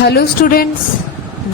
Hello students,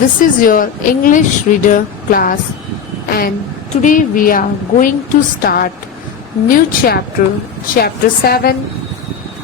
this is your English reader class and today we are going to start new chapter 7,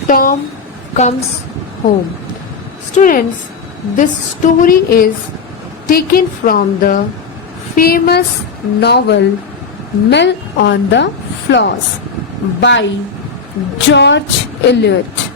Tom Comes Home. Students, this story is taken from the famous novel Mill on the Floss by George Eliot.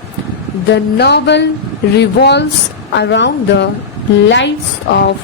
The novel revolves around the lives of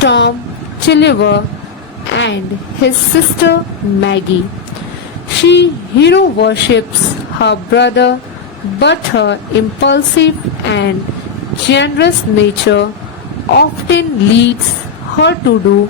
Tom Tulliver and his sister Maggie. She hero worships her brother, but her impulsive and generous nature often leads her to do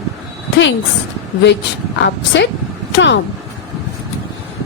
things which upset Tom.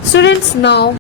Students, now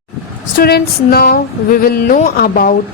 we will know about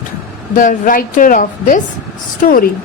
the writer of this story.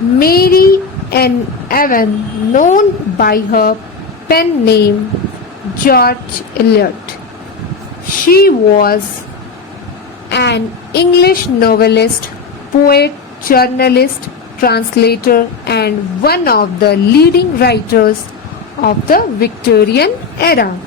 Mary Ann Evan, known by her pen name George Eliot. She was an English novelist, poet, journalist, translator, and one of the leading writers of the Victorian era.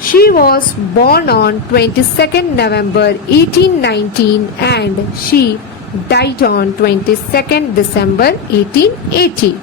She was born on 22nd November 1819 and she died on 22nd December 1880.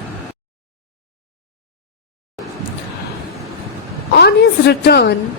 On his return,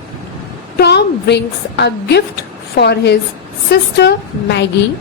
Tom brings a gift for his sister Maggie,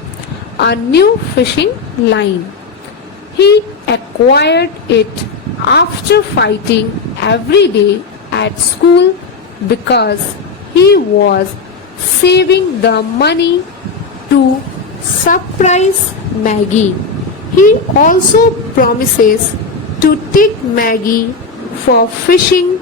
a new fishing line. He acquired it after fighting every day at school because he was saving the money to surprise Maggie. He also promises to take Maggie for fishing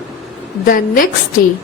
the next day.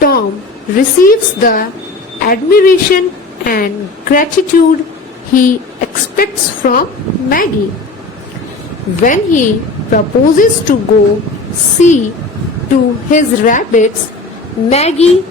Tom receives the admiration and gratitude he expects from Maggie. When he proposes to go see to his rabbits, Maggie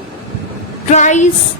tries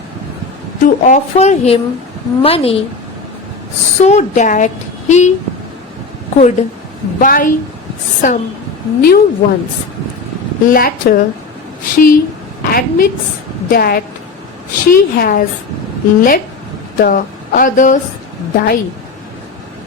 to offer him money so that he could buy some new ones. Later, she admits that she has let the others die.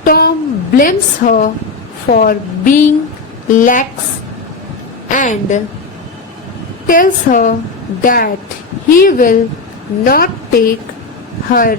Tom blames her for being lax and tells her that he will not take her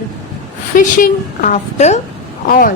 fishing after all.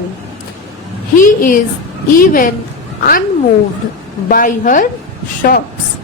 He is even unmoved by her shocks.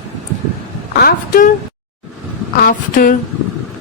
After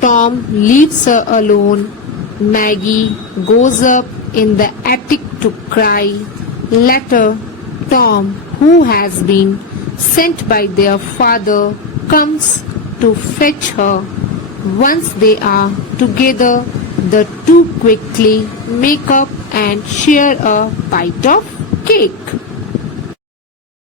Tom leaves her alone, Maggie goes up in the attic to cry. Later, Tom, who has been sent by their father, comes to fetch her. Once they are together, the two quickly make up and share a bite of cake.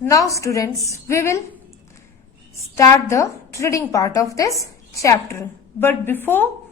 Now students, we will start the reading part of this chapter. But before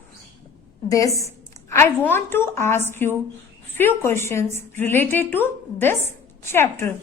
this, I want to ask you few questions related to this chapter.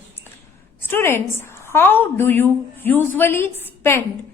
Students, how do you usually spend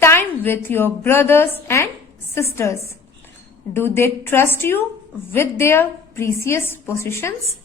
time with your brothers and sisters? Do they trust you with their precious possessions?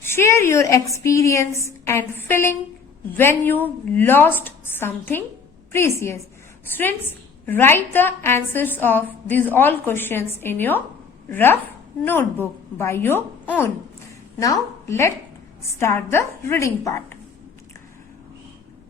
Share your experience and feeling when you lost something precious. Students, write the answers of these all questions in your rough notebook by your own. Now, let's start the reading part.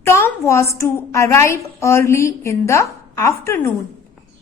Tom was to arrive early in the afternoon,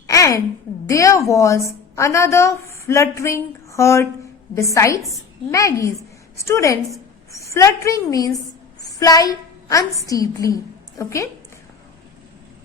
and there was another fluttering herd besides Maggie's. Students, fluttering means fly unsteadily. Okay?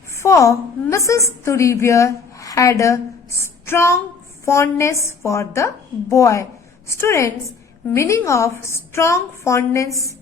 For Mrs. Tulliver had a strong fondness for the boy. Students, meaning of strong fondness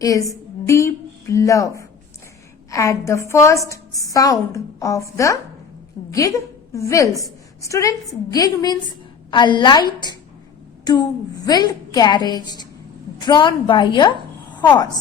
is deep love. At the first sound of the gig wheels. Students, gig means a light two wheeled carriage drawn by a horse.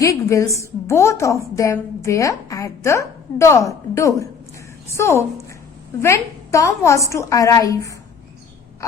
Gig wheels, both of them were at the door. So, when Tom was to arrive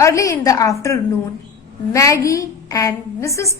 early in the afternoon, Maggie and Mrs.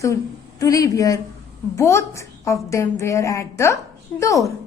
Tulliver, both of them were at the door.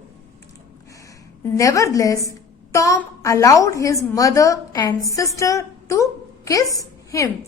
Nevertheless, Tom allowed his mother and sister to kiss him.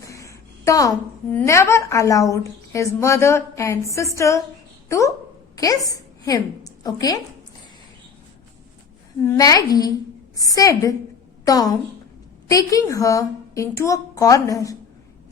Tom never allowed his mother and sister to kiss him. Okay? Maggie said, Tom, taking her into a corner,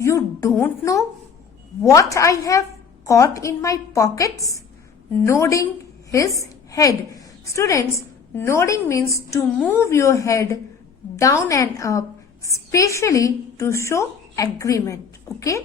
"You don't know what I have got in my pockets?" Nodding his head. Students, nodding means to move your head down and up, specially to show agreement. Okay?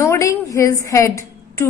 Nodding his head to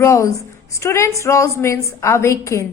rouse. Students, rouse means awaken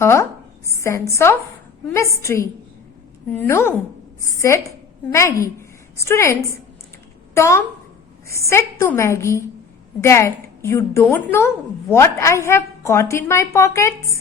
her sense of mystery. "No," said Maggie. Students, Tom said to Maggie that you don't know what I have got in my pockets.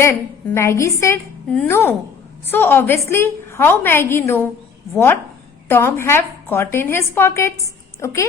Then Maggie said no. So obviously how Maggie know what Tom have got in his pockets? Okay.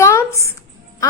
Tom's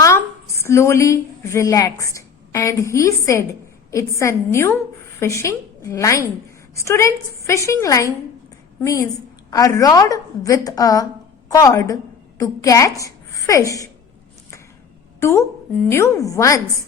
arm slowly relaxed and he said, "It's a new fishing line." Students, fishing line means a rod with a cord to catch fish. Two new ones,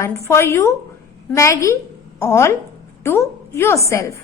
one for you, Maggie, all to yourself.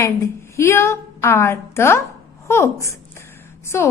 And here are the hooks. So,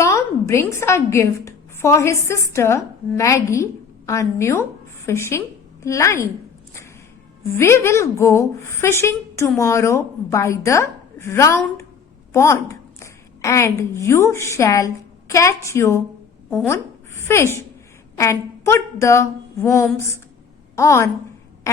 Tom brings a gift for his sister Maggie, a new fishing line. "We will go fishing tomorrow by the round pond, and you shall catch your own fish and put the worms on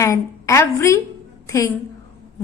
and everything.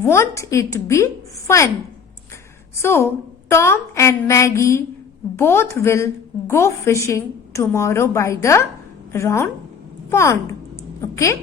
Won't it be fun?" So, Tom and Maggie both will go fishing tomorrow by the round pond. Okay?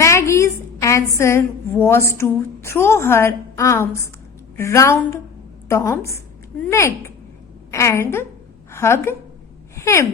Maggie's answer was to throw her arms round Tom's neck and hug him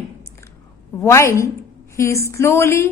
while he slowly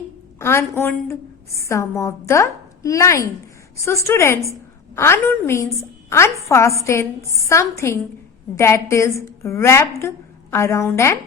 unwound some of the line. So students, unwound means unfasten something that is wrapped around an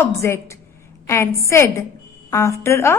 object, and said after a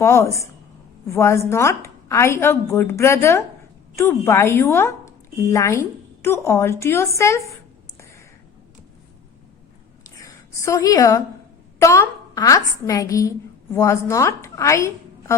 pause, "Was not I a good brother to buy you a line to all to yourself?" So here Tom asked Maggie, "Was not I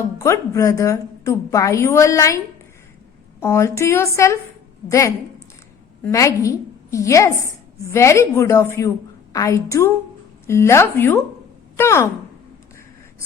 a good brother to buy you a line all to yourself?" Then Maggie, "Yes, very good of you. I do love you, Tom."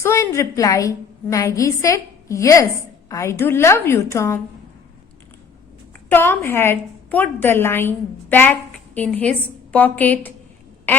So in reply, Maggie said, "Yes, I do love you, Tom." Tom had put the line back in his pocket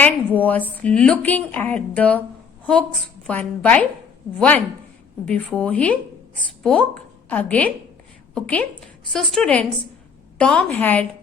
and was looking at the hooks one by one before he spoke again. Okay, so students, Tom had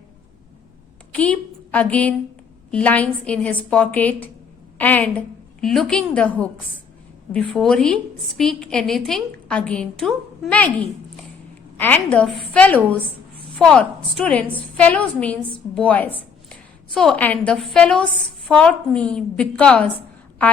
keep again lines in his pocket and looking the hooks before he speak anything again to Maggie. And the fellows fought. Students, fellows means boys. So, and the fellows fought me because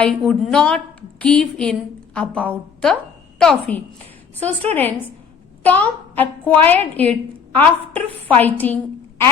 I would not give in about the toffee. So students, Tom acquired it after fighting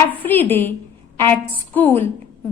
every day at school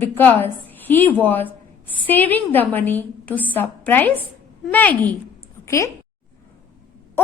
because he was saving the money to surprise Maggie. Okay.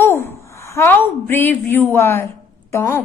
"Oh, how brave you are, Tom.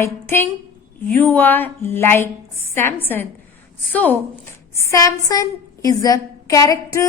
I think you are like Samson." So, Samson is a character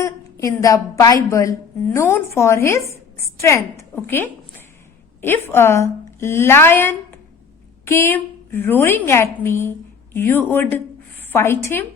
in the Bible known for his strength. Okay. If a lion came roaring at me, you would fight him,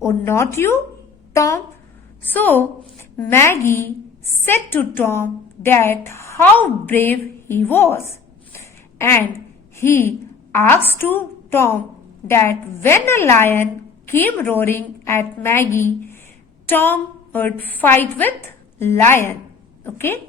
would not you, Tom? So Maggie said to Tom that how brave he was, and he asked to Tom that when a lion came roaring at Maggie, Tom would fight with lion. Okay.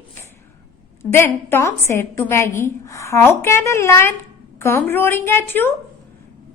Then Tom said to Maggie, how can a lion come roaring at you?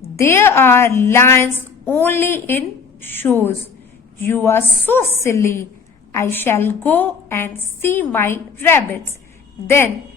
There are lions only in shows. You are so silly. I shall go and see my rabbits. Then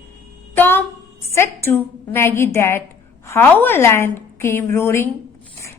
Tom said to Maggie that how a lion came roaring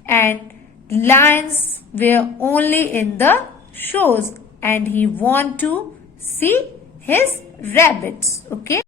and lions were only in the shows and he want to see his rabbits. Okay.